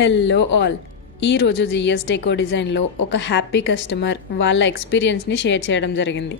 Hello all. ఈరోజు GS deco డిజైన్లో ఒక హ్యాపీ కస్టమర్ వాళ్ళ ఎక్స్పీరియన్స్ని షేర్ చేయడం జరిగింది.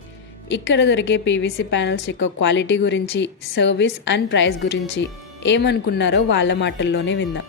ఇక్కడ దొరికే పీవీసీ ప్యానల్స్ యొక్క క్వాలిటీ గురించి, సర్వీస్ అండ్ ప్రైస్ గురించి ఏమనుకున్నారో వాళ్ళ మాటల్లోనే విందాం.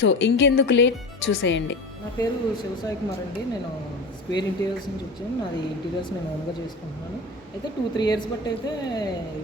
సో ఇంకెందుకు లేట్, చూసేయండి. నా పేరు శివసాయి కుమార్ అండి. నేను స్క్వేర్ ఇంటీరియర్స్ నుంచి వచ్చాను. నాది ఇంటీరియర్స్ నేను ఓన్గా చేసుకుంటున్నాను. అయితే 2-3 ఇయర్స్ బట్టి అయితే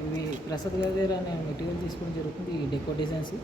ఇవి ప్రసాద్ గారి అనే మెటీరియల్ తీసుకోవడం జరుగుతుంది, ఈ డెకో డిజైన్స్.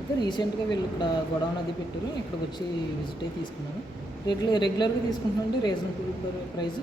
అయితే రీసెంట్గా వీళ్ళు ఇక్కడ గొడవన్ అది పెట్టారు, ఇక్కడికి వచ్చి విజిట్ అయ్యి తీసుకున్నాను. రెగ్యులర్గా తీసుకుంటున్నాను. రీజనబుల్ ప్రైస్,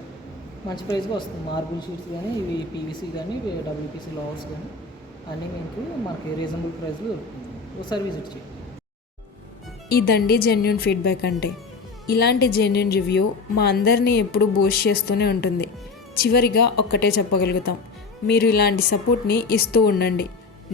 మంచి ప్రైస్గా వస్తుంది. మార్బుల్ షీట్స్ కానీ, ఇవి పీవీసీ కానీ, డబ్ల్యూపీసీ లావర్స్ కానీ అన్నీ మీకు మనకి రీజనబుల్ ప్రైస్లో దొరుకుతుంది. ఒకసారి విజిట్ చేయండి. ఇదండి జెన్యూన్ ఫీడ్బ్యాక్ అంటే. ఇలాంటి జెన్యూన్ రివ్యూ మా అందరినీ ఎప్పుడు బూస్ట్ చేస్తూనే ఉంటుంది. చివరిగా ఒక్కటే చెప్పగలుగుతాం, మీరు ఇలాంటి సపోర్ట్ని ఇస్తూ ఉండండి.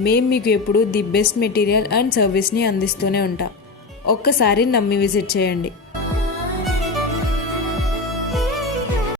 మేము మీకు ఎప్పుడు ది బెస్ట్ మెటీరియల్ అండ్ సర్వీస్ని అందిస్తూనే ఉంటాం. ఒక్కసారి నమ్మి విజిట్ చేయండి.